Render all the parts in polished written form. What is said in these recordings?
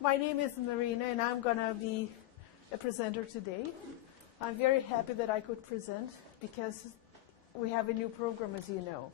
My name is Marina, and I'm going to be a presenter today. I'm very happy that I could present because we have a new program, as you know.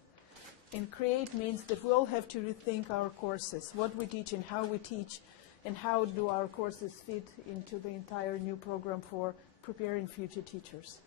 And CREATE means that we'll have to rethink our courses, what we teach and how we teach, and how do our courses fit into the entire new program for preparing future teachers.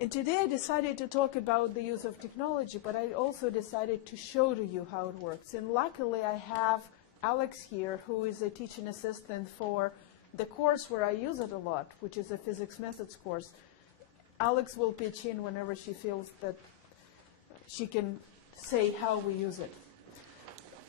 And today I decided to talk about the use of technology, but I also decided to show to you how it works. And luckily I have Alex here, who is a teaching assistant for the course where I use it a lot, which is a physics methods course. Alex will pitch in whenever she feels that she can say how we use it.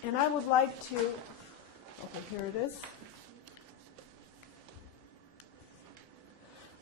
And I would like to, okay, here it is.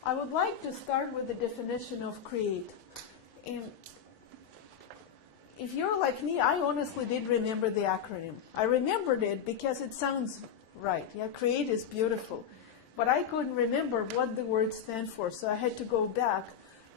I would like to start with the definition of CREATE. And if you're like me, I honestly did remember the acronym. I remembered it because it sounds right. Yeah, CREATE is beautiful. But I couldn't remember what the words stand for, so I had to go back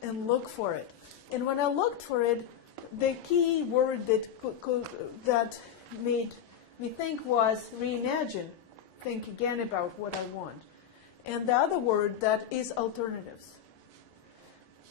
and look for it. And when I looked for it, the key word that made me think was reimagine, think again about what I want. And the other word that is alternatives.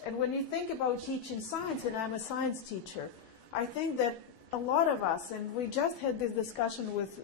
And when you think about teaching science, and I'm a science teacher, I think that a lot of us, and we just had this discussion with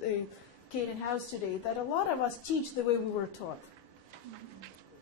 Kate in House today, that a lot of us teach the way we were taught.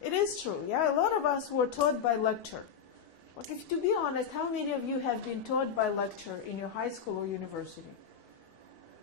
It is true, yeah? A lot of us were taught by lecture. But if, to be honest, how many of you have been taught by lecture in your high school or university?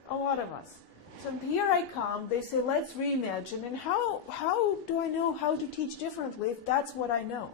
A lot of us. So here I come, they say, let's reimagine. And how do I know how to teach differently if that's what I know?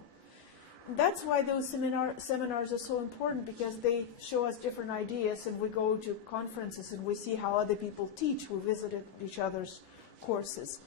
That's why those seminars are so important, because they show us different ideas, and we go to conferences and we see how other people teach. We visited each other's courses.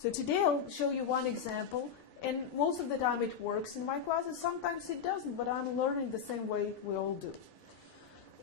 So today I'll show you one example, and most of the time it works in my classes. Sometimes it doesn't, but I'm learning the same way we all do.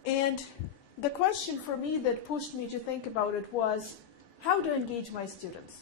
And the question for me that pushed me to think about it was, how to engage my students?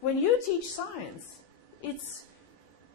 When you teach science,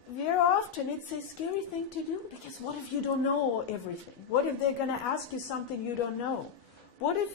very often it's a scary thing to do, because what if you don't know everything? What if they're going to ask you something you don't know? What if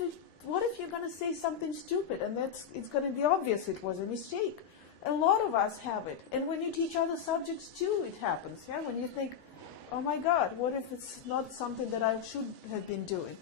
you're going to say something stupid, and it's going to be obvious it was a mistake? A lot of us have it. And when you teach other subjects too, it happens. Yeah? When you think, oh my God, what if it's not something that I should have been doing?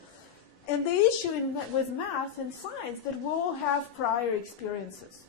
And the issue with math and science that we all have prior experiences.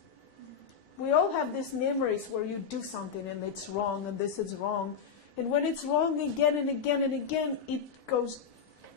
We all have these memories where you do something and it's wrong and this is wrong. And when it's wrong again and again and again, it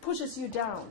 pushes you down.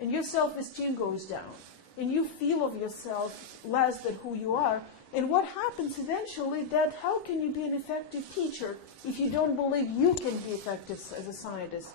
And your self-esteem goes down. And you feel of yourself less than who you are. And what happens eventually, that how can you be an effective teacher if you don't believe you can be effective as a scientist,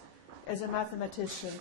as a mathematician?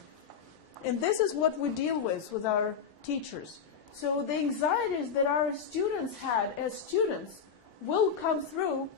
And this is what we deal with our teachers. So the anxieties that our students had as students will come through,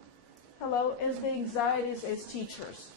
as the anxieties as teachers.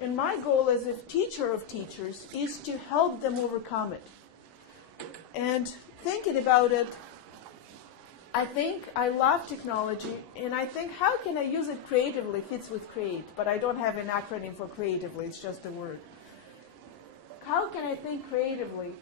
And my goal as a teacher of teachers is to help them overcome it. And thinking about it, I think I love technology, and I think how can I use it creatively fits with CREATE, but I don't have an acronym for creatively, it's just a word. How can I think creatively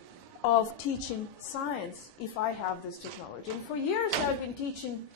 of teaching science if I have this technology? And for years I've been teaching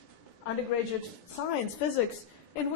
undergraduate science, physics, and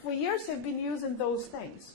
for years I've been using those things.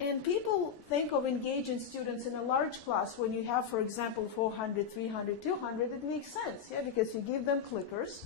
And people think of engaging students in a large class when you have, for example, 400, 300, 200, it makes sense, yeah, because you give them clickers,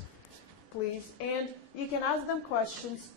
please, and you can ask them questions,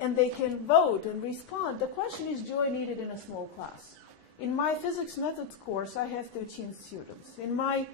and they can vote and respond. The question is, do I need it in a small class? In my physics methods course, I have 13 students. In my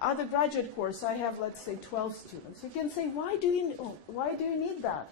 other graduate course, I have, let's say, 12 students. You can say, why do you need that?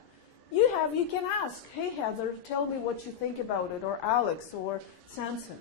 You can ask, hey, Heather, tell me what you think about it, or Alex, or Samson.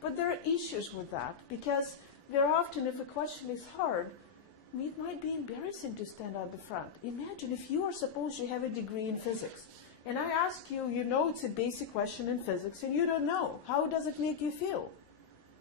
But there are issues with that, because very often if a question is hard, it might be embarrassing to stand at the front. Imagine if you are supposed to have a degree in physics, and I ask you, you know it's a basic question in physics, and you don't know. How does it make you feel?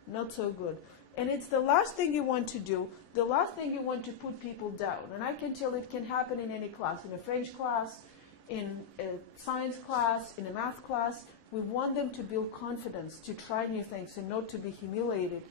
Not so good. And it's the last thing you want to do, the last thing you want to put people down. And I can tell it can happen in any class, in a French class, in a science class, in a math class. We want them to build confidence, to try new things, and not to be humiliated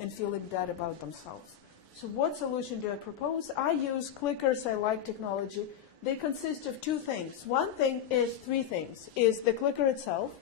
and feeling bad about themselves. So what solution do I propose? I use clickers. I like technology. They consist of two things. One thing is three things. Is the clicker itself.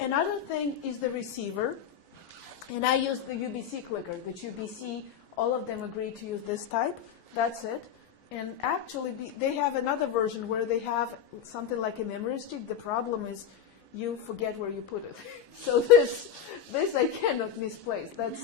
Another thing is the receiver. And I use the UBC clicker. The UBC, all of them agree to use this type. That's it. And actually, they have another version where they have something like a memory stick. The problem is you forget where you put it. So this I cannot misplace. That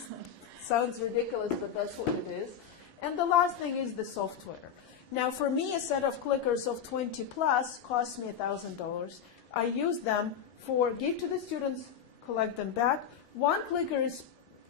sounds ridiculous, but that's what it is. And the last thing is the software. Now, for me, a set of clickers of 20 plus cost me $1,000. I use them for give to the students, collect them back. One clicker is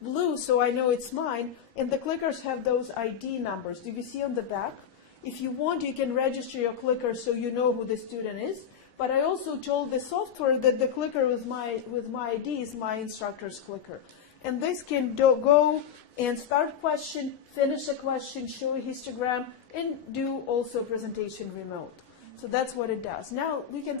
blue, so I know it's mine, and the clickers have those ID numbers. Do you see on the back? If you want, you can register your clicker so you know who the student is. But I also told the software that the clicker with my ID is my instructor's clicker. And this can go and start question, finish a question, show a histogram, and do also presentation remote. So that's what it does. Now we can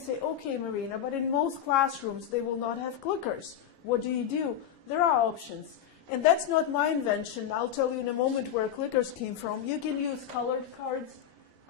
say, okay, Marina, but in most classrooms they will not have clickers. What do? There are options. And that's not my invention. I'll tell you in a moment where clickers came from. You can use colored cards,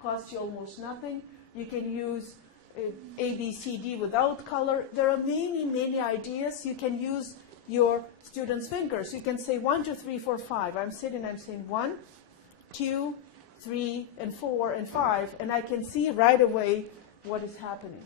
cost you almost nothing. You can use A, B, C, D without color. There are many, many ideas. You can use your students' fingers. You can say 1, 2, 3, 4, 5. I'm saying 1, 2, 3, and 4, and 5, and I can see right away what is happening.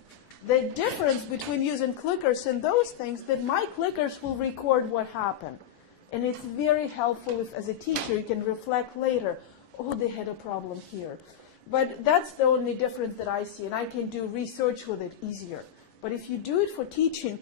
The difference between using clickers and those things, that my clickers will record what happened. And it's very helpful if, as a teacher, you can reflect later, oh, they had a problem here. But that's the only difference that I see, and I can do research with it easier. But if you do it for teaching,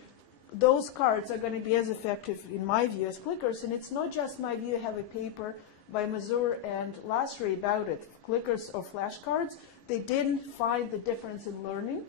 those cards are going to be as effective, in my view, as clickers. And it's not just my view. I have a paper by Mazur and Lasry about it. Clickers or flashcards, they didn't find the difference in learning,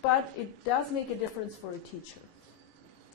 but it does make a difference for a teacher.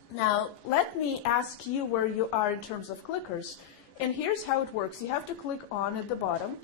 Now, let me ask you where you are in terms of clickers. And here's how it works. You have to click on at the bottom.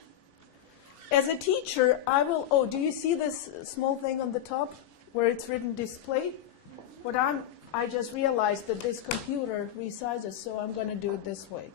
As a teacher, I will, oh, do you see this small thing on the top where it's written display? I just realized that this computer resizes, so I'm going to do it this way.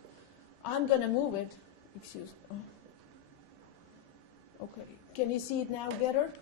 I'm going to move it. Excuse me. Okay. Can you see it now better?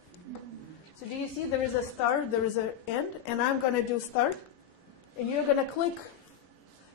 So do you see there is a start, there is an end, and I'm going to do start. And you're going to click.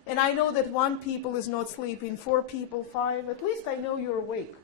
And I know that 1 people is not sleeping, 4 people, 5. At least I know you're awake.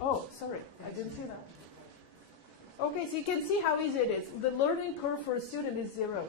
Oh, sorry. I didn't see that. Okay, so you can see how easy it is. The learning curve for a student is 0.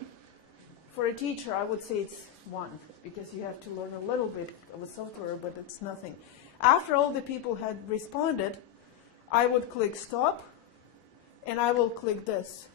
For a teacher, I would say it's 1, because you have to learn a little bit of a software, but it's nothing. After all the people had responded, I would click stop, and I will click this.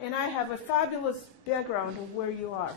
And I have a fabulous background of where you are.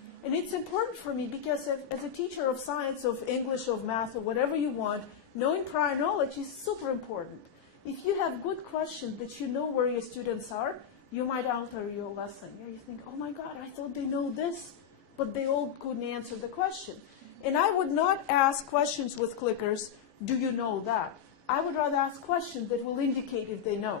And it's important for me because as a teacher of science, of English, of math, or whatever you want, knowing prior knowledge is super important. If you have good questions that you know where your students are, you might alter your lesson. You think, oh my God, I thought they know this, but they all couldn't answer the question. And I would not ask questions with clickers, do you know that? I would rather ask questions that will indicate if they know.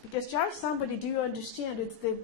Because to ask somebody, do you understand? It's the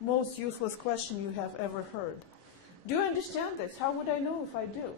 most useless question you have ever heard. Do you understand this? How would I know if I do?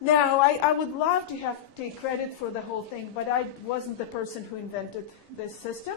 Now, I would love to take credit for the whole thing, but I wasn't the person who invented this system.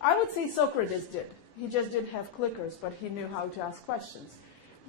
I would say Socrates did. He just didn't have clickers, but he knew how to ask questions.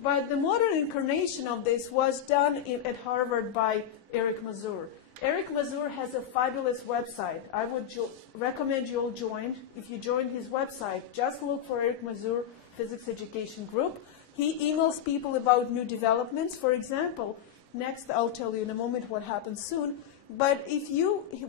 But the modern incarnation of this was done at Harvard by Eric Mazur. Eric Mazur has a fabulous website. I would recommend you all join. If you join his website, just look for Eric Mazur Physics Education Group. He emails people about new developments. For example, next I'll tell you in a moment what happens soon. But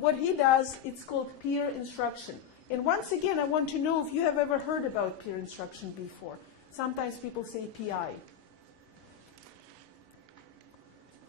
what he does, it's called peer instruction. And once again, I want to know if you have ever heard about peer instruction before. Sometimes people say PI.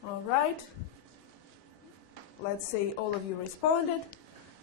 All right. Let's say all of you responded.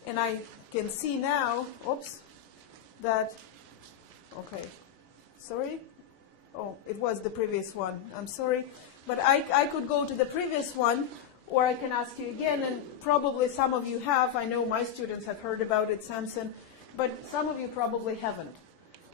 And I can see now, that, okay, sorry. Oh, it was the previous one. I'm sorry. But I could go to the previous one, or I can ask you again, and probably some of you have. I know my students have heard about it, Samson, but some of you probably haven't.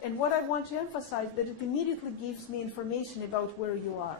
And what I want to emphasize, that it immediately gives me information about where you are.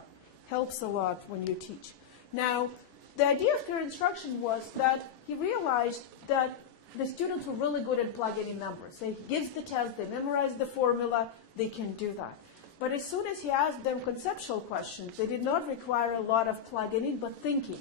helps a lot when you teach. Now, the idea of peer instruction was that he realized that the students were really good at plugging in numbers. He gives the test, they memorize the formula, they can do that. But as soon as he asked them conceptual questions, they did not require a lot of plugging in, but thinking.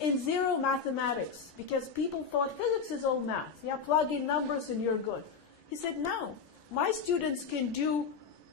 And zero mathematics, because people thought physics is all math. Yeah, plug in numbers and you're good. He said, no, my students can do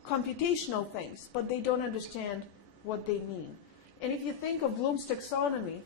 computational things, but they don't understand what they mean. And if you think of Bloom's taxonomy,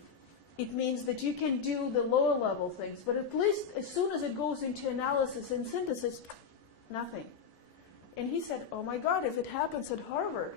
it means that you can do the lower level things, but at least as soon as it goes into analysis and synthesis, nothing. And he said, oh my God, if it happens at Harvard,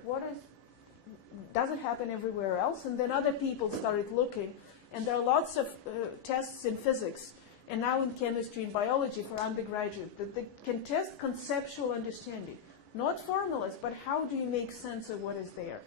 does it happen everywhere else? And then other people started looking, and there are lots of tests in physics, and now in chemistry and biology for undergraduate, that they can test conceptual understanding. Not formulas, but how do you make sense of what is there?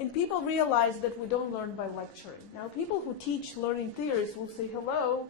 And people realize that we don't learn by lecturing. Now, people who teach learning theories will say, hello,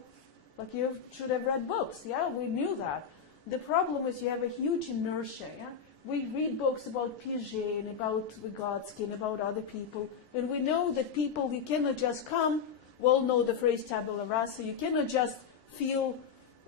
like you should have read books. Yeah, we knew that. The problem is you have a huge inertia. Yeah? We read books about Piaget and about Vygotsky and about other people, and we know that people, you cannot just come, well know the phrase tabula rasa, you cannot just feel,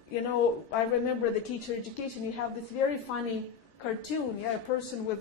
you know, I remember the teacher education, you have this very funny cartoon, yeah, a person with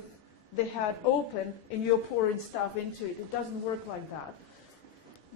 the head open and you're pouring stuff into it. It doesn't work like that.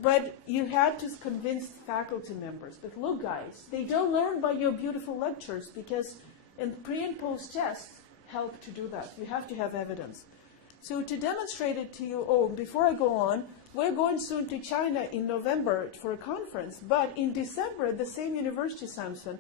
But you had to convince faculty members that, look guys, they don't learn by your beautiful lectures, because in pre and post tests help to do that. You have to have evidence. So to demonstrate it to you, before I go on, we're going soon to China in November for a conference, but in December at the same university, Samson,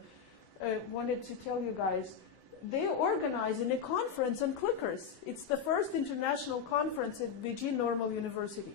wanted to tell you guys, they're organizing a conference on clickers. It's the first international conference at Beijing Normal University.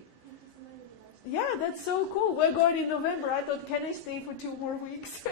Yeah, that's so cool. We're going in November. I thought, can I stay for 2 more weeks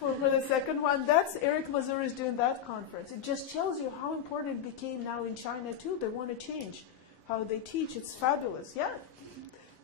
for the second one? That's Eric Mazur is doing that conference. It just tells you how important it became now in China too. They want to change how they teach. It's fabulous. Yeah,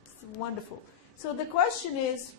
it's wonderful. So the question is,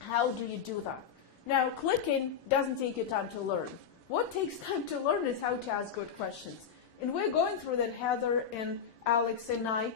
how do you do that? Now, clicking doesn't take you time to learn. What takes time to learn is how to ask good questions. And we're going through that, Heather and Alex and I.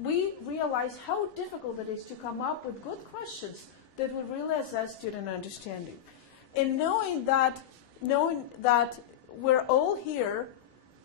We realize how difficult it is to come up with good questions that would really assess student understanding. And knowing that we're all here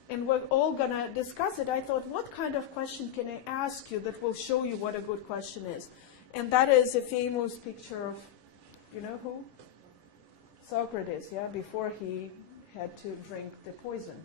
and we're all going to discuss it, I thought, what kind of question can I ask you that will show you what a good question is? And that is a famous picture of, you know who? Socrates, yeah, before he had to drink the poison.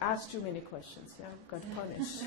Asked too many questions, yeah, got punished.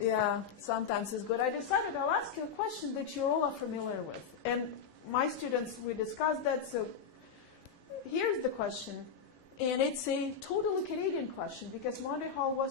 Yeah, sometimes it's good. I decided I'll ask you a question that you all are familiar with. And my students, we discussed that, so here's the question. And it's a totally Canadian question, because Monty Hall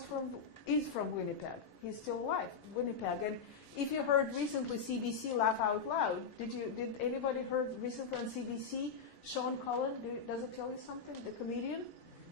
is from Winnipeg. He's still alive, Winnipeg. And if you heard recently CBC Laugh Out Loud, did anybody heard recently on CBC, Sean Cullen, does it tell you something, the comedian?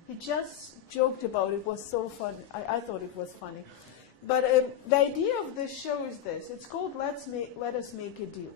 He just joked about it. It was so fun. I thought it was funny. But the idea of this show is this. It's called Let Us Make a Deal.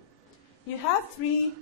You have 3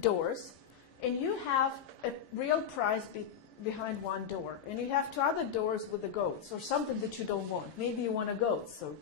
doors, and you have a real prize behind one door. And you have 2 other doors with the goats, or something that you don't want. Maybe you want a goat, so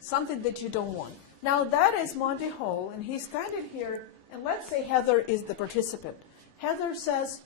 something that you don't want. Now that is Monty Hall, and he's standing here, and let's say Heather is the participant. Heather says,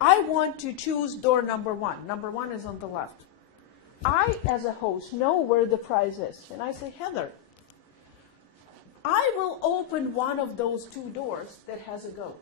I want to choose door number 1. Number 1 is on the left. I, as a host, know where the prize is. And I say, Heather, I will open one of those 2 doors that has a goat.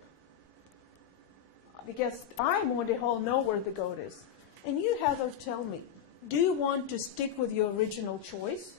Because I, Monty Hall, know where the goat is. And you, Heather, tell me, do you want to stick with your original choice,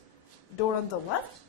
door on the left,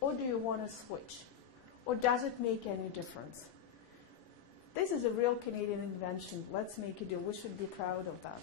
or do you want to switch? Or does it make any difference? This is a real Canadian invention. Let's make a deal. We should be proud of that.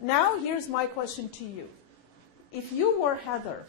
Now, here's my question to you. If you were Heather,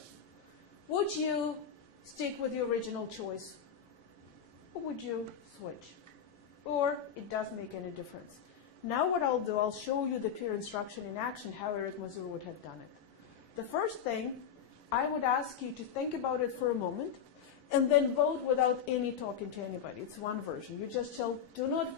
would you stick with your original choice? Or would you switch? Or it doesn't make any difference. Now what I'll do, I'll show you the peer instruction in action, how Eric Mazur would have done it. The first thing, I would ask you to think about it for a moment, and then vote without any talking to anybody. It's one version. You just do not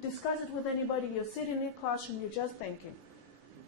discuss it with anybody. You're sitting in a classroom, you're just thinking.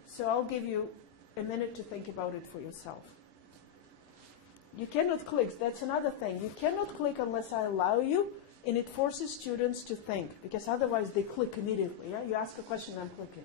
So I'll give you a minute to think about it for yourself. You cannot click. That's another thing. You cannot click unless I allow you, and it forces students to think, because otherwise they click immediately. Yeah? You ask a question, I'm clicking.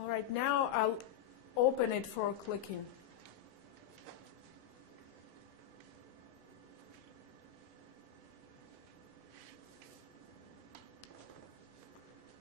All right, now I'll open it for clicking.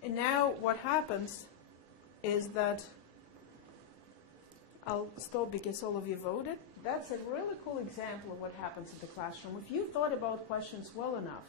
And now what happens is that I'll stop because all of you voted. That's a really cool example of what happens in the classroom. If you thought about questions well enough,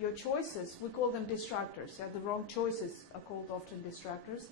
your choices, we call them distractors. Yeah, the wrong choices are called often distractors,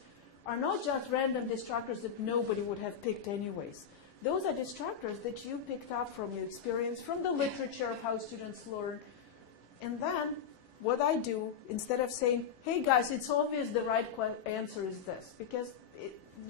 are not just random distractors that nobody would have picked anyways. Those are distractors that you picked up from your experience, from the literature of how students learn. And then what I do, instead of saying, hey guys, it's obvious the right answer is this, because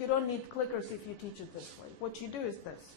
you don't need clickers if you teach it this way. What you do is this.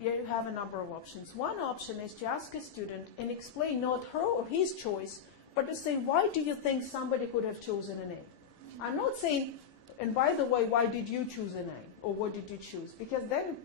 You have a number of options. One option is to ask a student and explain not her or his choice, but to say, why do you think somebody could have chosen an A? I'm not saying, and by the way, why did you choose an A? Or what did you choose? Because then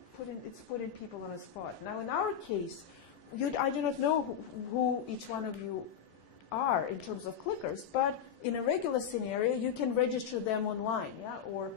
it's putting people on a spot. Now, in our case, I do not know who each one of you are in terms of clickers, but in a regular scenario, you can register them online, yeah, or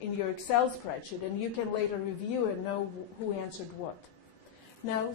in your Excel spreadsheet, and you can later review and know who answered what. Now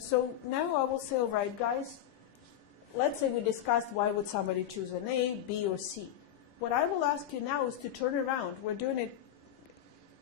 I will say, all right, guys, let's say we discussed why would somebody choose an A, B, or C. What I will ask you now is to turn around. We're doing it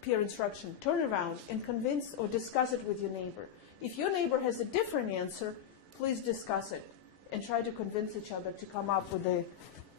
peer instruction. Turn around and convince or discuss it with your neighbor. If your neighbor has a different answer, please discuss it and try to convince each other to come up with a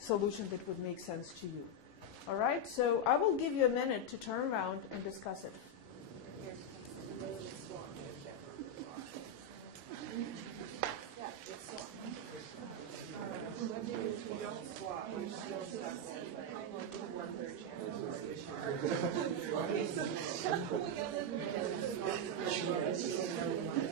solution that would make sense to you. All right? So I will give you a minute to turn around and discuss it.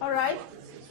All right.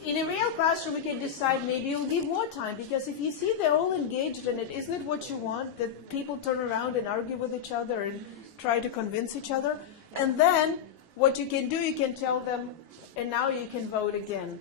In a real classroom, we can decide maybe you'll give more time, because if you see they're all engaged in it, isn't it what you want, that people turn around and argue with each other and try to convince each other? And then what you can do, you can tell them, and now you can vote again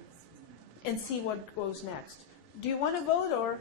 and see what goes next. Do you want to vote, or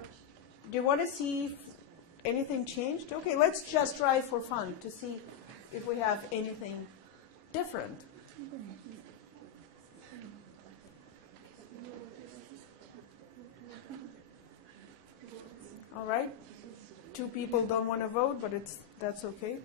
do you want to see if anything changed? Okay, let's just try for fun to see if we have anything different. All right. 2 people don't want to vote, but that's okay.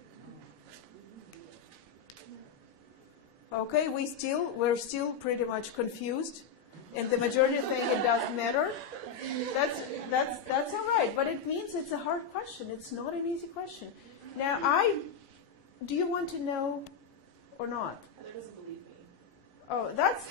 Okay, we're still pretty much confused, and the majority think it doesn't matter. That's all right, but it means it's a hard question. It's not an easy question. Now, do you want to know or not? Heather doesn't believe me. Oh, that's.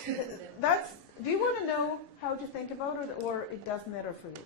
Do you want to know how to think about it, or it doesn't matter for you?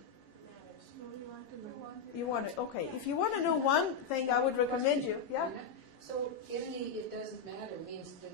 You want it? Okay. If you want to know one thing, I would recommend you. Yeah. So in the "it doesn't matter" means that,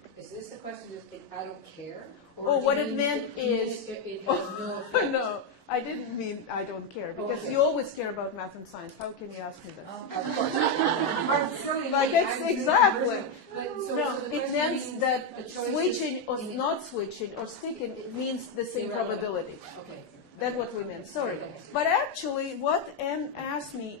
is this the question of I don't care? Or Oh, do what you it mean meant is... it has no effect? No, I didn't mean I don't care, because Okay. you always care about math and science. How can you ask me that? Of course. Or silly Like, me, it's I'm doing exactly. person. But so No, the it question means means that the choice switching is or in- not switching or sticking, it means the same Irrelevant. probability. Okay. That's what we meant, sorry. Okay. But actually, what Anne asked me,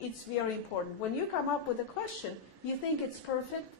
it's very important. When you come up with a question, you think it's perfect,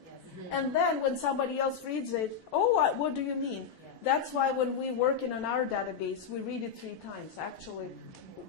and then when somebody else reads it, oh, what do you mean? That's why when we work in our database, we read it 3 times, actually.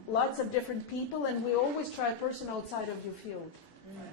Lots of different people, and we always try a person outside of your field.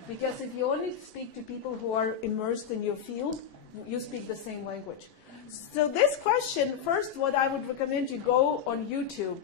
Because if you only speak to people who are immersed in your field, you speak the same language. So this question, first, what I would recommend you go on YouTube.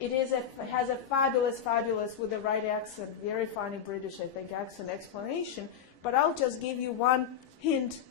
It has a fabulous, with the right accent, very funny British, I think, accent explanation. But I'll just give you one hint.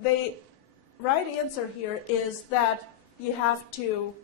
The right answer here is that you have to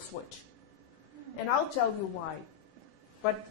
switch. And I'll tell you why. But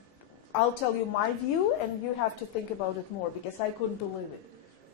I'll tell you my view, and you have to think about it more, because I couldn't believe it.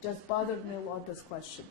Just bothered me a lot, this question.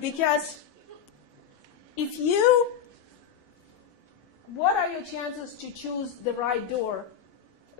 Because what are your chances to choose the right door,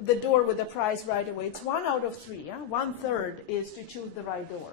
the door with the prize right away? It's 1 out of 3. Yeah? 1/3 is to choose the right door.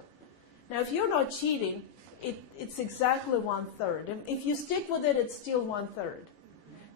Now, if you're not cheating, it's exactly 1/3. And if you stick with it, it's still 1/3.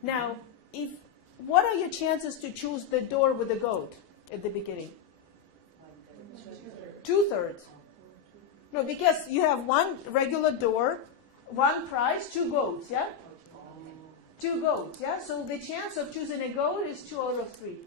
Now, what are your chances to choose the door with the goat at the beginning? 2/3. No, because you have 1 regular door, 1 prize, 2 goats, yeah? 2 goats, yeah? So the chance of choosing a goat is 2 out of 3.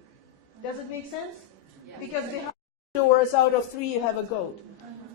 Does it make sense? Yeah. Because behind doors out of 3 you have a goat.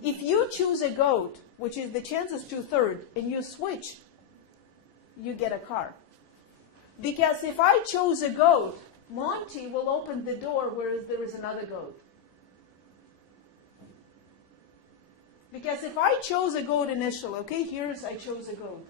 If you choose a goat, which is the chance is 2/3, and you switch, you get a car. Because if I chose a goat, Monty will open the door where there is another goat. Because if I chose a goat initially, okay, I chose a goat.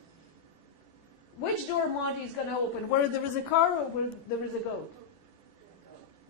Which door Monty is going to open? Where there is a car or where there is a goat?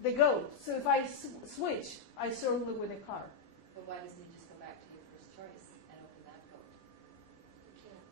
The goat. So if I switch, I certainly win a car. But why doesn't he just go back to your first choice and open that goat?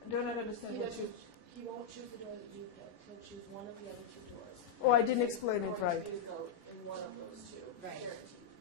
I do not understand what you... He won't choose the door that you picked. He'll choose one of the other 2 doors. Oh, I didn't explain it right. Or goat in one of those 2. Right. Guaranteed.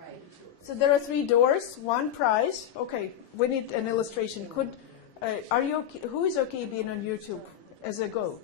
Right. So there are 3 doors, 1 prize. Okay, we need an illustration. Are you okay, who is okay being on YouTube as a goat?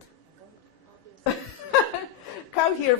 Come here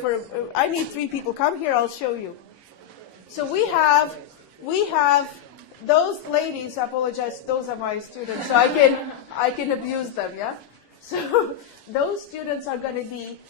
I need 3 people. Come here, I'll show you. So we have those ladies, I apologize, those are my students, so I can abuse them, yeah? So those students are going to be,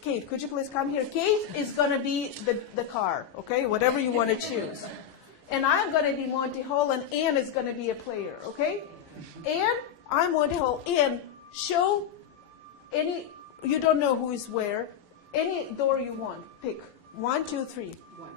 Kate, could you please come here? Kate is going to be the car, okay, whatever you want to choose. And I'm going to be Monty Hall, and Anne is going to be a player, okay? Anne, I'm Monty Hall. Anne, show you don't know who is where, any door you want, pick. 1, 2, 3. 1.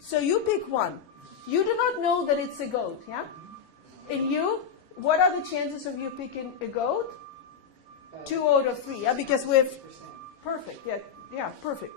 So you pick 1. You do not know that it's a goat, yeah? And what are the chances of you picking a goat? 2 out of 3, yeah? Because perfect, yeah, perfect.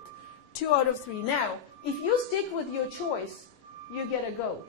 2 out of 3. Now, if you stick with your choice, you get a goat.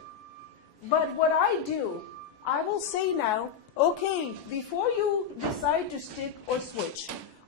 But what I do, I will say now, okay, before you decide to stick or switch,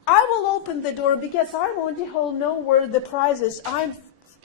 I will open the door because I want to know where the prize is. I'm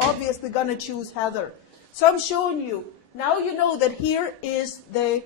obviously going to choose Heather. So I'm showing you. Now you know that here is the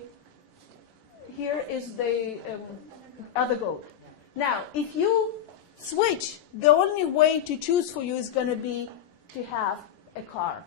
other goat. Now, if you switch, the only way to choose for you is going to be to have a car.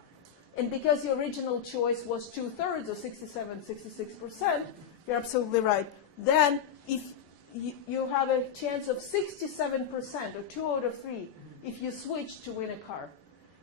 And because your original choice was 2/3 or 66%, you're absolutely right. Then if you have a chance of 67% or 2 out of 3 if you switch to win a car.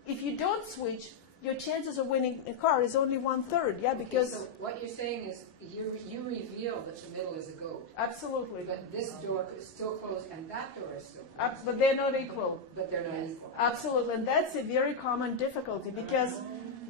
If you don't switch, your chances of winning a car is only 1/3, yeah, because... Okay, so what you're saying is you reveal that the middle is a goat. Absolutely. But this door is still closed and that door is still closed. But they're not equal. But they're not equal. Absolutely, and that's a very common difficulty because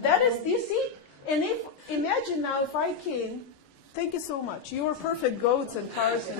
that is, you see, and imagine now if I came, thank you so much, you were perfect goats and cars.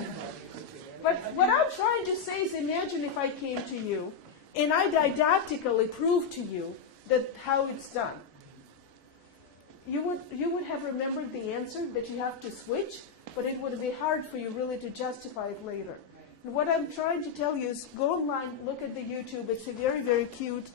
But what I'm trying to say is imagine if I came to you and I didactically proved to you that how it's done. you would have remembered the answer that you have to switch, but it would be hard for you really to justify it later. And what I'm trying to tell you is go online, look at the YouTube. It's a very, very cute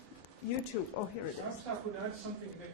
YouTube. Oh, here it is. Perhaps I could add something that,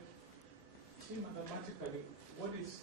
see, mathematically, what is,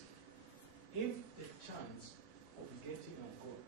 if the chance of getting a good,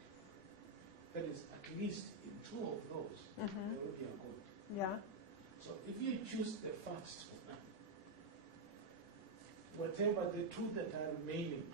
that is at least in two of those, there will be a good. Yeah. So if you choose the first one, whatever the two that are remaining,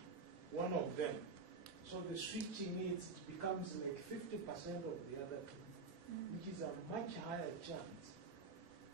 one of them, so the switching needs, it becomes like 50% of the other two, which is a much higher chance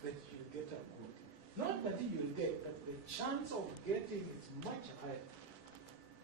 that you get a good. Not that you'll get, but the chance of getting is much higher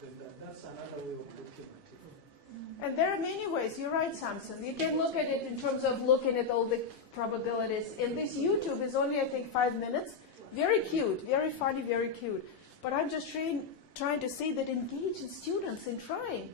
than that. That's another way of looking at it. And there are many ways. You're right, Samson. You can look at it in terms of looking at all the probabilities. And this YouTube is only, I think, 5 minutes. Very cute, very funny, very cute. But I'm just trying to say that engage the students in trying.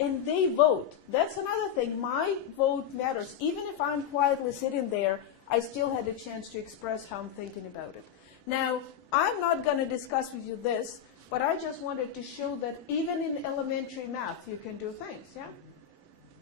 And they vote. That's another thing. My vote matters. Even if I'm quietly sitting there, I still had a chance to express how I'm thinking about it. Now, I'm not going to discuss with you this, but I just wanted to show that even in elementary math, you can do things, yeah?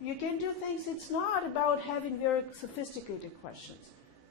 You can do things. It's not about having very sophisticated questions.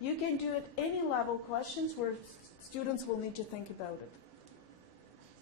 You can do at any level questions where students will need to think about it.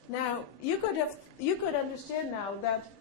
Now, you could understand now that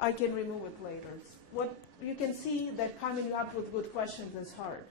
I can remove it later. What you can see that coming up with good questions is hard.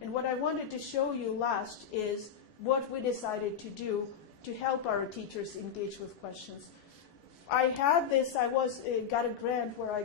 And what I wanted to show you last is what we decided to do to help our teachers engage with questions. I had this, got a grant where I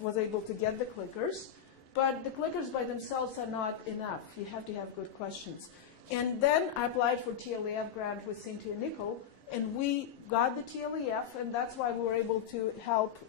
was able to get the clickers, but the clickers by themselves are not enough. You have to have good questions. And then I applied for TLEF grant with Cynthia Nickel, and we got the TLEF, and that's why we were able to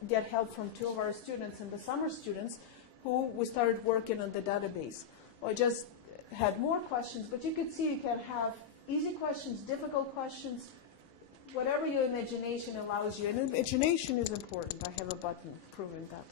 get help from 2 of our students and the summer students who we started working on the database. I just had more questions, but you could see you can have easy questions, difficult questions, whatever your imagination allows you. And imagination is important. I have a button proving that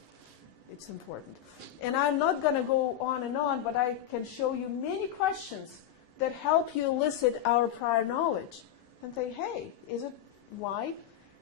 it's important. And I'm not going to go on and on, but I can show you many questions that help you elicit our prior knowledge and say, hey, is it why?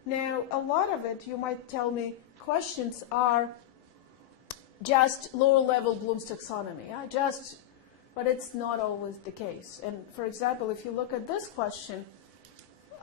Now, a lot of it, you might tell me, questions are just lower-level Bloom's taxonomy. But it's not always the case. And for example, if you look at this question,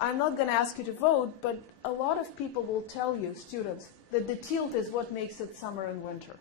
I'm not going to ask you to vote, but a lot of people will tell you, students, that the tilt is what makes it summer and winter.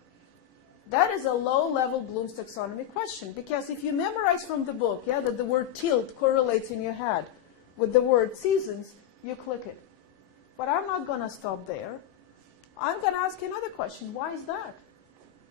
That is a low-level Bloom's taxonomy question, because if you memorize from the book, that the word tilt correlates in your head with the word seasons, you click it. But I'm not going to stop there. I'm going to ask you another question. Why is that?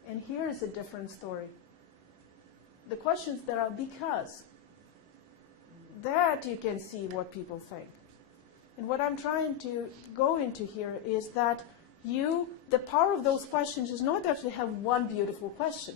And here is a different story. The questions that are because. That you can see what people think. And what I'm trying to go into here is that the power of those questions is not that to have one beautiful question,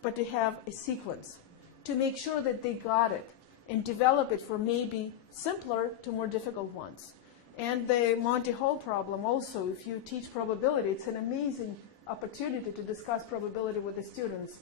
but to have a sequence, to make sure that they got it and develop it for maybe simpler to more difficult ones. And the Monty Hall problem also, if you teach probability, it's an amazing opportunity to discuss probability with the students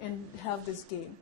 and have this game.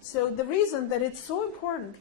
So the reason that it's so important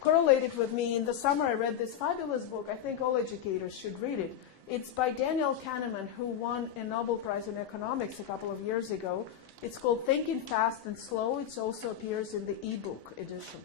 correlated with me, in the summer I read this fabulous book. I think all educators should read it. It's by Daniel Kahneman, who won a Nobel Prize in economics a couple of years ago. It's called Thinking Fast and Slow. It also appears in the ebook edition,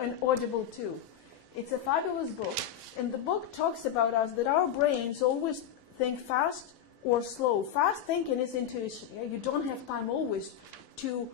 and Audible too. It's a fabulous book, and the book talks about us that our brains always think fast or slow. Fast thinking is intuition. Yeah? You don't have time always to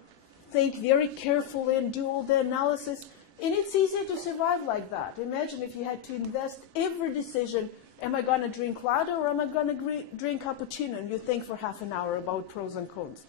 think very carefully and do all the analysis. And it's easy to survive like that. Imagine if you had to invest every decision, am I going to drink latte or am I going to drink cappuccino? And you think for half an hour about pros and cons.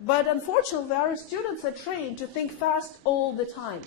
But unfortunately, our students are trained to think fast all the time.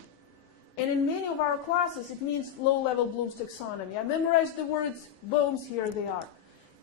And in many of our classes, it means low-level Bloom's taxonomy. I memorized the words, boom, here they are.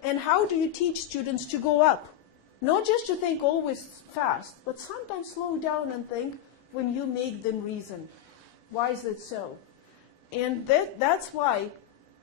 And how do you teach students to go up? Not just to think always fast, but sometimes slow down and think when you make them reason. Why is it so? And that's why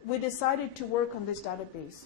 we decided to work on this database.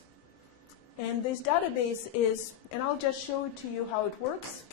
And this database is, and I'll just show it to you how it works.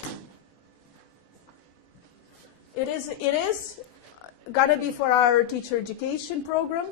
It is going to be for our teacher education program.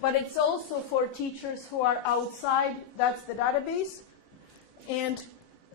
but it's also for teachers who are outside, that's the database. And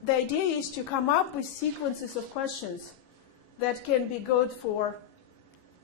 the idea is to come up with sequences of questions that can be good for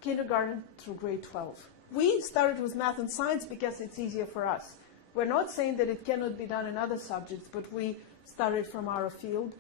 kindergarten through grade 12. We started with math and science because it's easier for us. We're not saying that it cannot be done in other subjects, but we started from our field.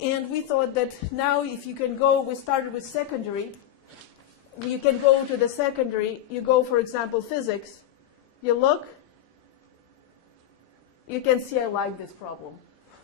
And we thought that now if you can go, we started with secondary, you can go to the secondary, you go, for example, physics, you look, you can see I like this problem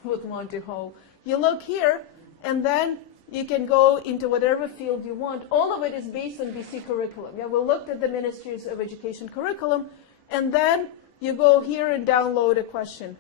with Monty Hall. You look here, and then you can go into whatever field you want. All of it is based on BC curriculum. Yeah, we looked at the Ministries of Education curriculum, and then you go here and download a question.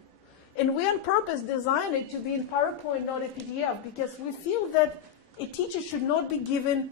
And we on purpose designed it to be in PowerPoint, not a PDF, because we feel that a teacher should not be given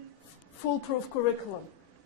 foolproof curriculum.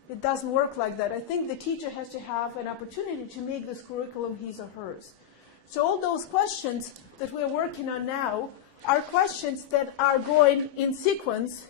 It doesn't work like that. I think the teacher has to have an opportunity to make this curriculum his or hers. So all those questions that we're working on now are questions that are going in sequence.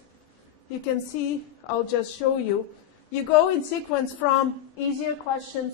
You can see, I'll just show you. You go in sequence from easier questions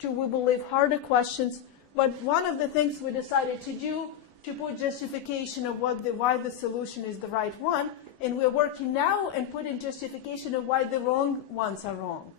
to, we believe, harder questions. But one of the things we decided to do, to put justification of why the solution is the right one, and we're working now and putting justification of why the wrong ones are wrong.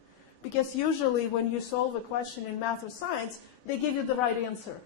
Because usually when you solve a question in math or science, they give you the right answer.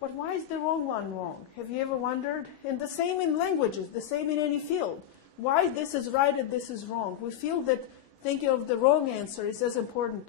But why is the wrong one wrong? Have you ever wondered? And the same in languages, the same in any field. Why this is right and this is wrong? We feel that thinking of the wrong answer is as important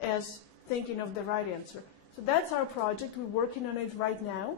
as thinking of the right answer. So that's our project. We're working on it right now.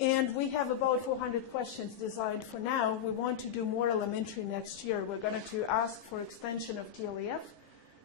And we have about 400 questions designed for now. We want to do more elementary next year. We're going to ask for extension of TLEF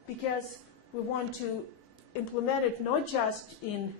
because we want to implement it not just in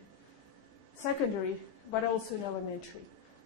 secondary, but also in elementary.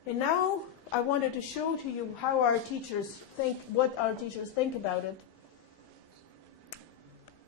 And now I wanted to show to you how our teachers think, what our teachers think about it.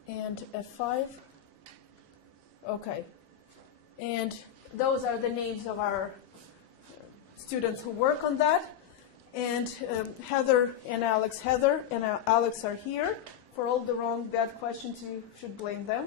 And F5. Okay. And those are the names of our students who work on that. And Heather and Alex. Heather and Alex are here. For all the wrong, bad questions, you should blame them.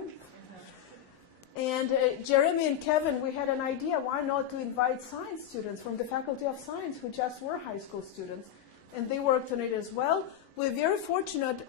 And Jeremy and Kevin, we had an idea, why not to invite science students from the Faculty of Science who just were high school students. And they worked on it as well. We're very fortunate,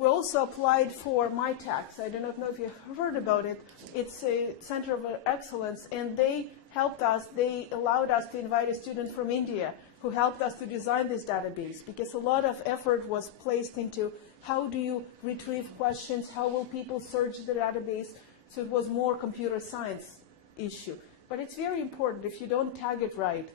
we also applied for MyTax. I do not know if you've heard about it. It's a center of excellence, and they helped us. They allowed us to invite a student from India who helped us to design this database, because a lot of effort was placed into how do you retrieve questions, how will people search the database. So it was more computer science issue. But it's very important. If you don't tag it right,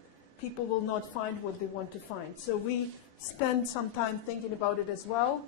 people will not find what they want to find. So we spent some time thinking about it as well.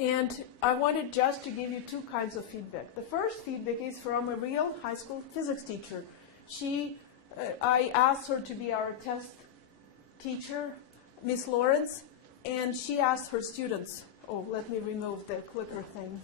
And I wanted just to give you two kinds of feedback. The first feedback is from a real high school physics teacher. I asked her to be our test teacher, Miss Lawrence, and she asked her students, oh, let me remove the clicker thing.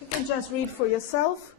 You can just read for yourself.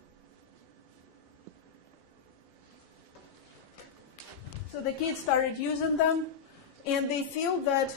So the kids started using them, and they feel that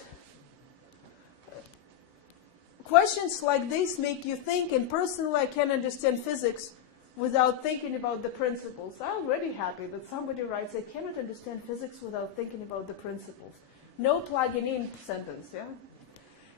questions like this make you think, and personally I can understand physics without thinking about the principles. I'm already happy that somebody writes, I cannot understand physics without thinking about the principles. No plugging in sentence, yeah?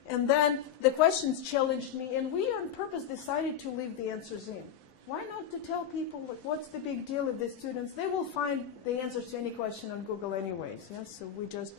And then the questions challenged me, and we on purpose decided to leave the answers in. Why not to tell people, like, what's the big deal if the students, they will find the answers to any question on Google anyways, yeah? So we just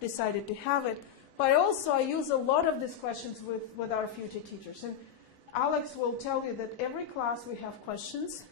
decided to have it. But also I use a lot of these questions with our future teachers. And Alex will tell you that every class we have questions,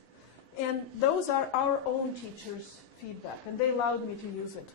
and those are our own teachers' feedback, and they allowed me to use it.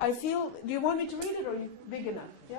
I feel, do you want me to read it, or are you big enough? Yeah?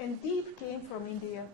And Deep came from India,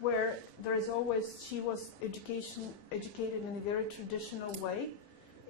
where there is always, she was educated in a very traditional way,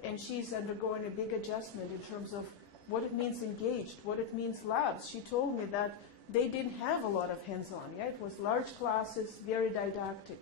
and she's undergoing a big adjustment in terms of what it means engaged, what it means labs. She told me that they didn't have a lot of hands-on. Yeah, it was large classes, very didactic.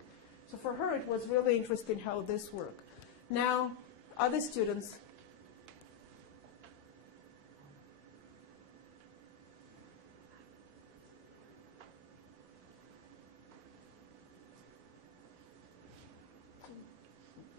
So for her, it was really interesting how this worked. Now, other students.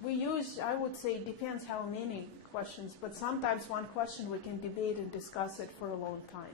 We use, I would say, it depends how many questions, but sometimes one question we can debate and discuss it for a long time.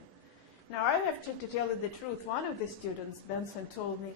Now, I have to tell you the truth. One of the students, Benson, told me,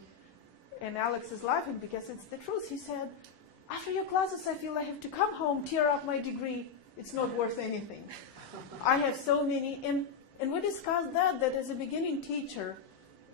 and Alex is laughing because it's the truth. He said, after your classes, I feel I have to come home, tear up my degree. It's not worth anything. I have so many, and we discussed that as a beginning teacher,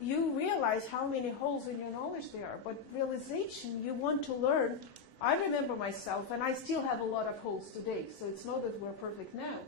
you realize how many holes in your knowledge there are, but realization, you want to learn. I remember myself, and I still have a lot of holes today, so it's not that we're perfect now.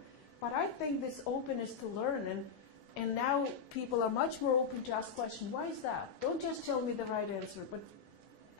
But I think this openness to learn, and now people are much more open to ask questions. Why is that? Don't just tell me the right answer, but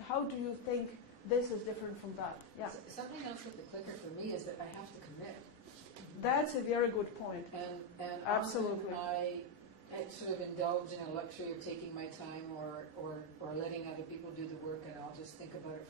how do you think this is different from that? Yeah. Something else with the clicker for me is that I have to commit. That's a very good point. And Absolutely. often I sort of indulge in a luxury of taking my time or letting other people do the work, and I'll just think about it.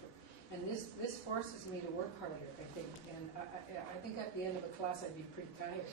And this forces me to work harder, I think. And I think at the end of a class I'd be pretty tired,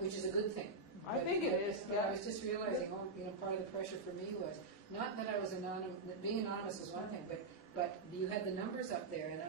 which is a good thing. I think it is. But I was just realizing, part of the pressure for me was not that I was anonymous. Being anonymous was one thing, but you had the numbers up there, and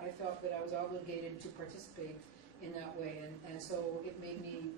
I felt that I was obligated to participate in that way, and so it made me.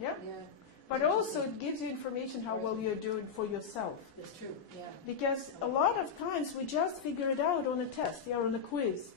Yeah. But also it gives you information how well you're doing for yourself. It's true, yeah. Because a lot of times we just figure it out on a test, on a quiz.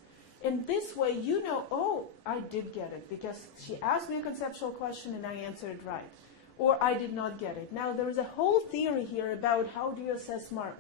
And this way you know, oh, I did get it because she asked me a conceptual question and I answered it right. Or I did not get it. Now there is a whole theory here about how do you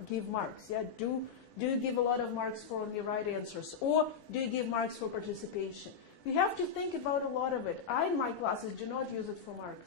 give marks. Yeah? Do you give a lot of marks for only right answers? Or do you give marks for participation? We have to think about a lot of it. I, in my classes, do not use it for marks.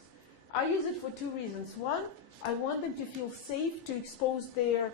I use it for two reasons. One, I want them to feel safe to expose their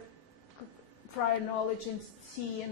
prior knowledge and see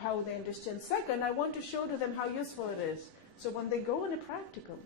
how they understand. Second, I want to show to them how useful it is. So when they go in a practicum,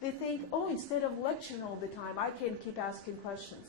they think, oh, instead of lecturing all the time, I can keep asking questions.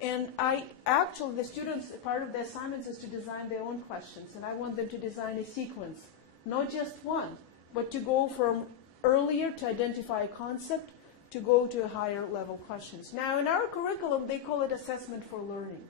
And the students, part of the assignments is to design their own questions. And I want them to design a sequence, not just one, but to go from earlier to identify a concept to go to higher level questions. Now, in our curriculum, they call it assessment for learning.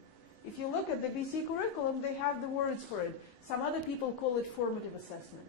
If you look at the BC curriculum, they have the words for it. Some other people call it formative assessment.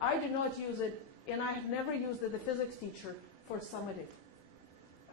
I do not use it, and I have never used it, the physics teacher, for summative.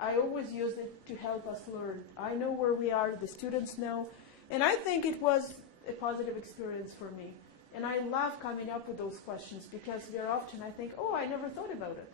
I always use it to help us learn. I know where we are, the students know, and I think it was a positive experience for me. And I love coming up with those questions because very often I think, oh, I never thought about it.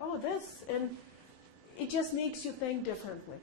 Oh, this, and it just makes you think differently.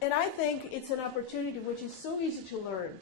And I think it's an opportunity which is so easy to learn.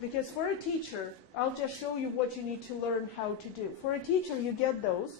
Because for a teacher, I'll just show you what you need to learn how to do. For a teacher, you get those,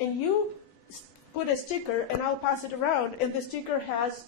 and you put a sticker, and I'll pass it around, and the sticker has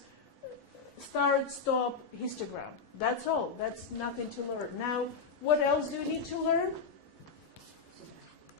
start, stop, histogram. That's all. That's nothing to learn. Now, what else do you need to learn?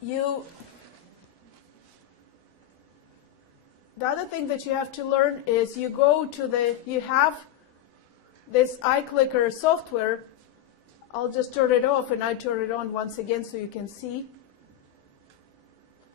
The other thing that you have to learn is you have this iClicker software. I'll just turn it off and I turn it on once again so you can see.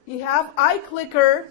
You have iClicker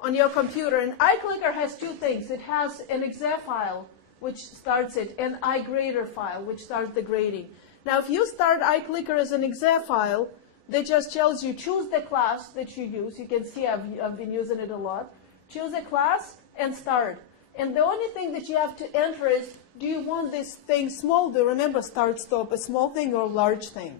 on your computer, and iClicker has two things. It has an exe file, which starts it, and iGrader file, which starts the grading. Now, if you start iClicker as an exe file, that just tells you choose the class that you use. You can see I've been using it a lot. Choose a class and start. And the only thing that you have to enter is, do you want this thing small? Do you remember start, stop, a small thing or a large thing?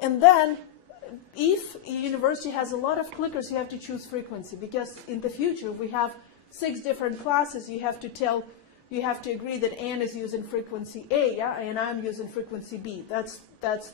And then, if a university has a lot of clickers, you have to choose frequency. Because in the future, if we have 6 different classes, you have to agree that Anne is using frequency A, yeah, and I'm using frequency B. That's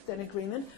an agreement.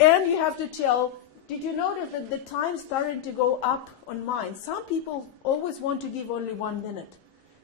And you have to tell, did you notice that the time started to go up on mine? Some people always want to give only 1 minute.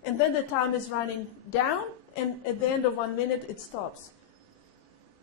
And then the time is running down, and at the end of 1 minute, it stops.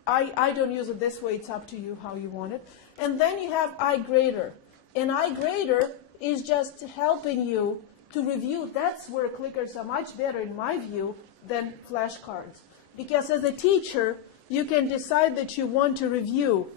I don't use it this way. It's up to you how you want it. And then you have iGrader. And iGrader is just helping you to review, that's where clickers are much better, in my view, than flashcards. Because as a teacher, you can decide that you want to review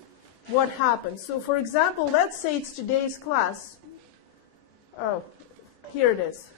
what happened. So for example, let's say it's today's class. Oh, here it is.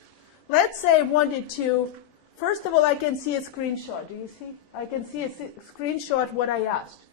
Let's say I wanted to, first of all, I can see a screenshot. Do you see? I can see a screenshot what I asked.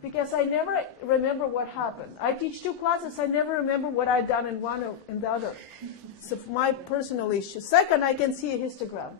Because I never remember what happened. I teach 2 classes, I never remember what I'd done in one or in the other. So my personal issue. Second, I can see a histogram.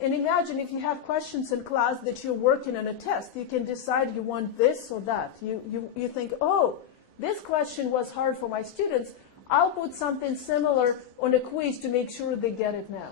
And imagine if you have questions in class that you're working on a test, you can decide you want this or that. You think, oh, this question was hard for my students. I'll put something similar on a quiz to make sure they get it now.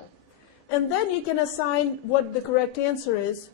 And then you can assign what the correct answer is,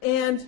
and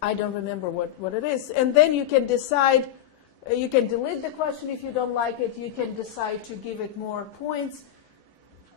I don't remember what it is. And then you can decide, you can delete the question if you don't like it. You can decide to give it more points.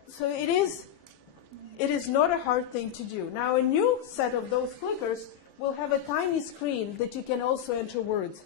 So it is not a hard thing to do. Now, a new set of those clickers will have a tiny screen that you can also enter words.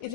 It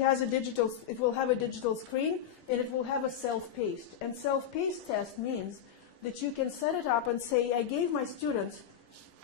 will have a digital screen, and it will have a self-paced. And self-paced test means that you can set it up and say, I gave my students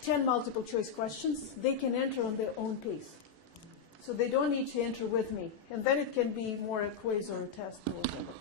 10 multiple choice questions. They can enter on their own pace. So they don't need to enter with me. And then it can be more a quiz or a test or whatever.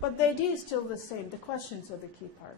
But the idea is still the same. The questions are the key part.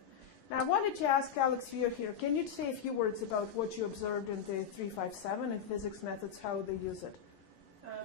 Now, I wanted to ask Alex, you're here. Can you say a few words about what you observed in the 357 and physics methods, how they use it,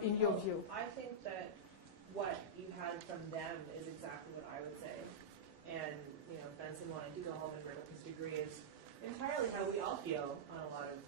in your view? I think that what you had from them is exactly what I would say. And, Benson wanting to go home and bring up his degree is entirely how we all feel on a lot of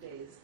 days.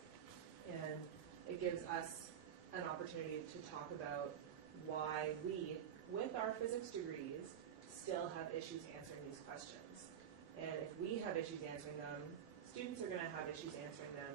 And it gives us an opportunity to talk about why we, with our physics degrees, still have issues answering these questions. And if we have issues answering them, students are going to have issues answering them.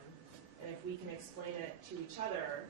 And if we can explain it to each other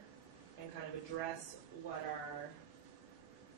and kind of address what our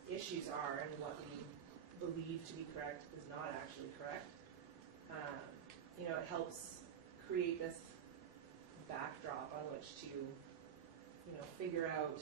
issues are and what we believe to be correct is not actually correct, it helps create this backdrop on which to, figure out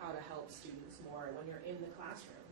how to help students more when you're in the classroom.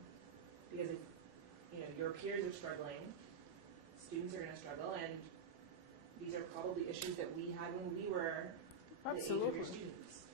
Because if, your peers are struggling, students are going to struggle, and these are probably issues that we had when we were the age of your students.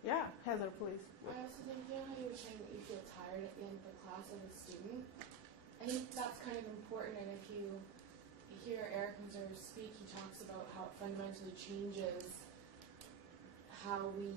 Yeah, Heather, please. I also think, how you were saying that you feel tired at the end of the class as a student. I think that's kind of important, and if you hear Eric Hunter speak, he talks about how it fundamentally changes how we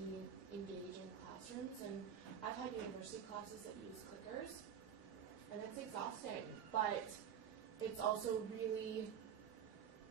engage in classrooms. And I've had university classes that use clickers, and it's exhausting, but it's also really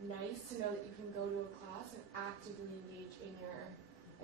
nice to know that you can go to a class and actively engage in your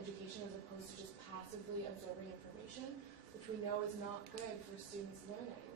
education as opposed to just passively absorbing information, which we know is not good for students learning.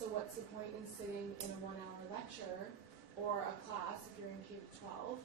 So what's the point in sitting in a 1-hour lecture or a class, if you're in K-12,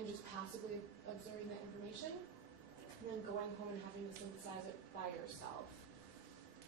and just passively absorbing that information, and then going home and having to synthesize it by yourself?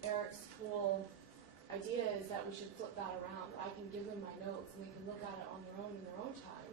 Eric's whole idea is that we should flip that around. I can give them my notes, and they can look at it on their own in their own time.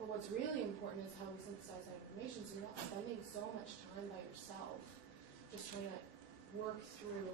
But what's really important is how we synthesize that information, so you're not spending so much time by yourself just trying to work through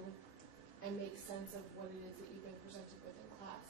and make sense of what it is that you've been presented with in class.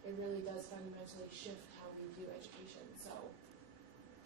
It really does fundamentally shift how we view education. So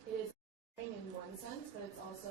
it is liberating in one sense, but it's also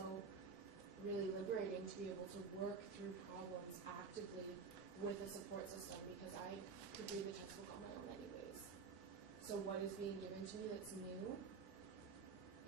really liberating to be able to work through problems actively with a support system, because I could read the textbook on my own anyways. So what is being given to me that's new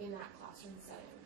in that classroom setting?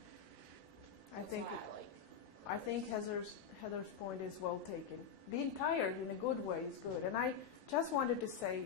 I think Heather's point is well taken. Being tired in a good way is good. And I just wanted to say,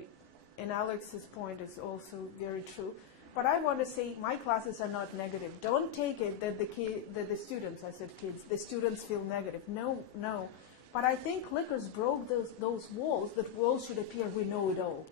and Alex's point is also very true, but I want to say my classes are not negative. Don't take it that the students, I said kids, the students feel negative. No. But I think clickers broke those walls. That walls should appear, we know it all.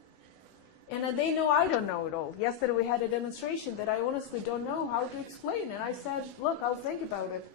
And they know I don't know it all. Yesterday we had a demonstration that I honestly don't know how to explain. And I said, look, I'll think about it.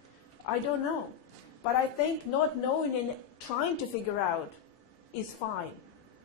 I don't know. But I think not knowing and trying to figure out is fine.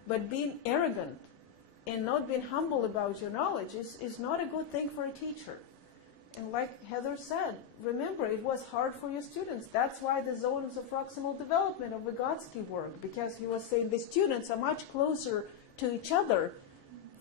But being arrogant and not being humble about your knowledge is not a good thing for a teacher. And like Heather said, remember, it was hard for your students. That's why the zones of proximal development of Vygotsky worked, because he was saying the students are much closer to each other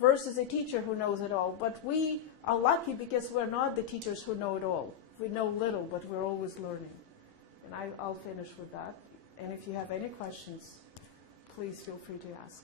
versus a teacher who knows it all. But we are lucky because we're not the teachers who know it all. We know little, but we're always learning. And I'll finish with that. And if you have any questions, please feel free to ask.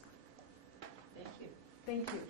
Thank you. Thank you.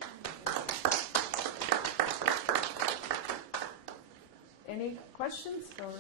Any questions? Or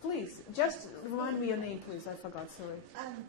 please, just remind me your name, please. I forgot, sorry.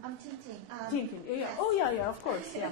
I'm Tintin. Tintin. Yeah. yes. Oh, yeah, of course, yeah.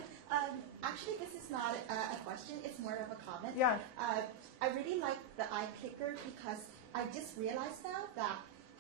Actually, this is not a question. It's more of a comment. Yeah. I really like the iClicker because I just realized now that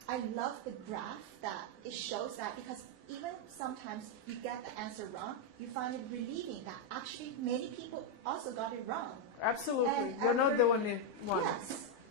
I love the graph that it shows that, because even sometimes you get the answer wrong, you find it relieving that actually many people also got it wrong. Absolutely. And You're not the only one.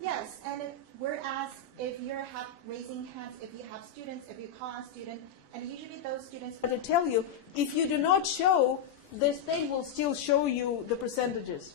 Yes. And whereas if you're raising hands, if you have students, if you call a student, and usually those students. But to tell you, if you do not show, this thing will still show you the percentages.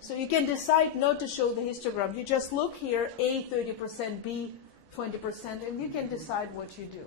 So you can decide not to show the histogram. You just look here, A 30%, B 20%, and you can decide what you do.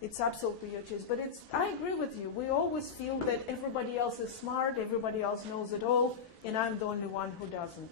It's absolutely your choice. But I agree with you. We always feel that everybody else is smart, everybody else knows it all, and I'm the only one who doesn't.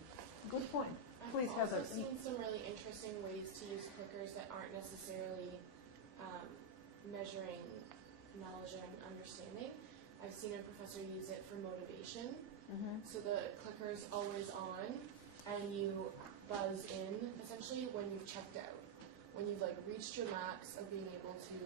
Good point. Please, I've Heather. also seen some really interesting ways to use clickers that aren't necessarily measuring knowledge and understanding. I've seen a professor use it for motivation. So the clicker's always on, and you buzz in, essentially, when you've checked out. When you've reached your max of being able to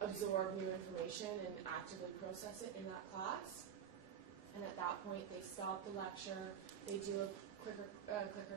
absorb new information and actively process it in that class. And at that point, they stop the lecture, they do a clicker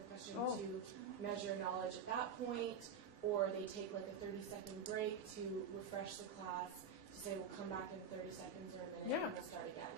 question to measure knowledge at that point, or they take a 30-second break to refresh the class, to say we'll come back in 30 seconds or a minute and we'll start again.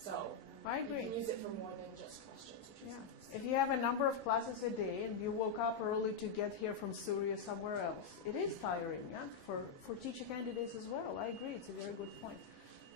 So I agree. you can use it for more than just questions. Which is If you have a number of classes a day and you woke up early to get here from Surrey or somewhere else, it is tiring, for teacher candidates as well. I agree. It's a very good point.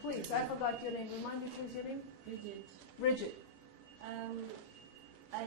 Please, I forgot your name. Remind me, please, your name? Bridget. Bridget. I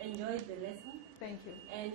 enjoyed the lesson. Thank you. And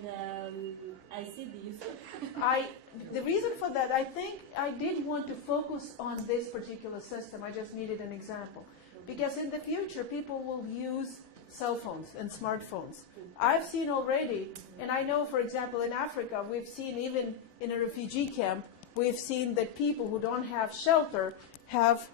I see the use of The reason for that, I think I did want to focus on this particular system. I just needed an example. Because in the future, people will use cell phones and smartphones. I've seen already, and I know, for example, in Africa, we've seen even in a refugee camp, we've seen that people who don't have shelter have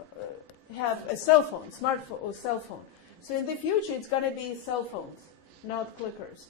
a cell phone, smartphone or cell phone. So in the future, it's going to be cell phones, not clickers.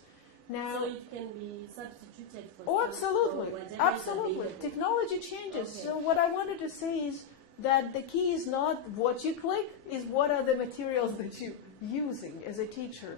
Now, so it can be substituted for. oh, absolutely, for absolutely. Technology changes. Okay. So what I wanted to say is that the key is not what you click, is what are the materials that you're using as a teacher.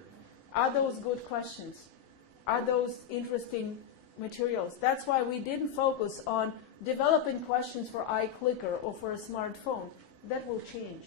Are those good questions? Are those interesting materials? That's why we didn't focus on developing questions for iClicker or for a smartphone. That will change.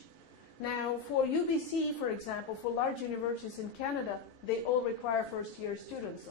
Now, for UBC, for example, for large universities in Canada, they all require first-year students.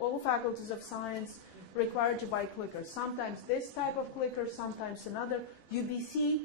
All faculties of science required to buy clickers. Sometimes this type of clicker, sometimes another. UBC,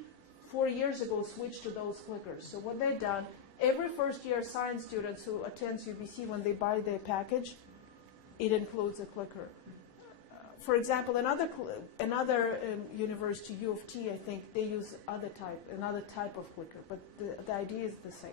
4 years ago, switched to those clickers. So what they've done, every first-year science students who attends UBC, when they buy their package, it includes a clicker. For example, another university, U of T, I think, they use another type of clicker, but the idea is the same.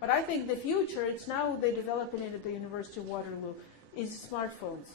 But I think the future, it's now they're developing it at the University of Waterloo, is smartphones.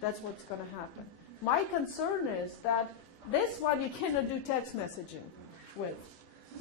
That's what's going to happen. My concern is that this one you cannot do text messaging with.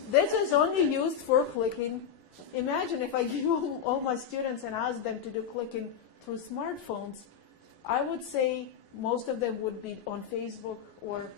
This is only used for clicking. Imagine if I give all my students and ask them to do clicking through smartphones, I would say most of them would be on Facebook or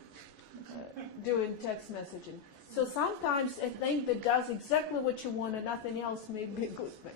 doing text messaging. So sometimes a thing that does exactly what you want and nothing else may be a good thing.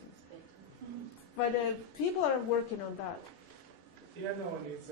But people are working on that. The other one is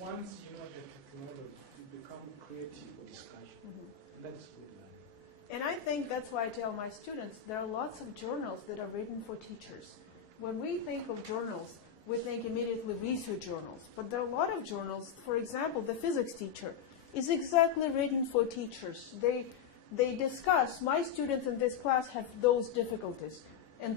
once you know the technology, you become creative for discussion. And that's good learning. And I think that's why I tell my students, there are lots of journals that are written for teachers. When we think of journals, we think immediately research journals. But there are a lot of journals. For example, the physics teacher is exactly written for teachers. They discuss, my students in this class have those difficulties. And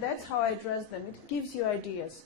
that's how I address them. It gives you ideas.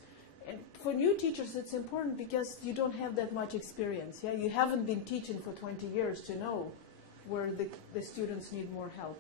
And for new teachers, it's important because you don't have that much experience. Yeah, you haven't been teaching for 20 years to know where the students need more help.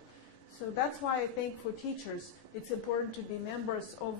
So that's why I think for teachers, it's important to be members of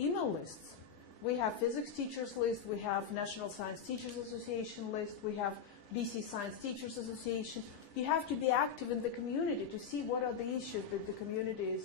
email lists. We have physics teachers list, we have National Science Teachers Association list, we have BC Science Teachers Association. You have to be active in the community to see what are the issues that the community is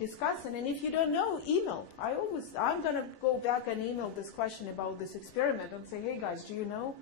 discussing. And if you don't know, email. I'm going to go back and email this question about this experiment and say, hey guys, do you know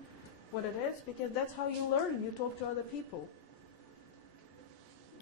what it is? Because that's how you learn. You talk to other people.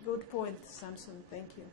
Good point, Samson. Thank you.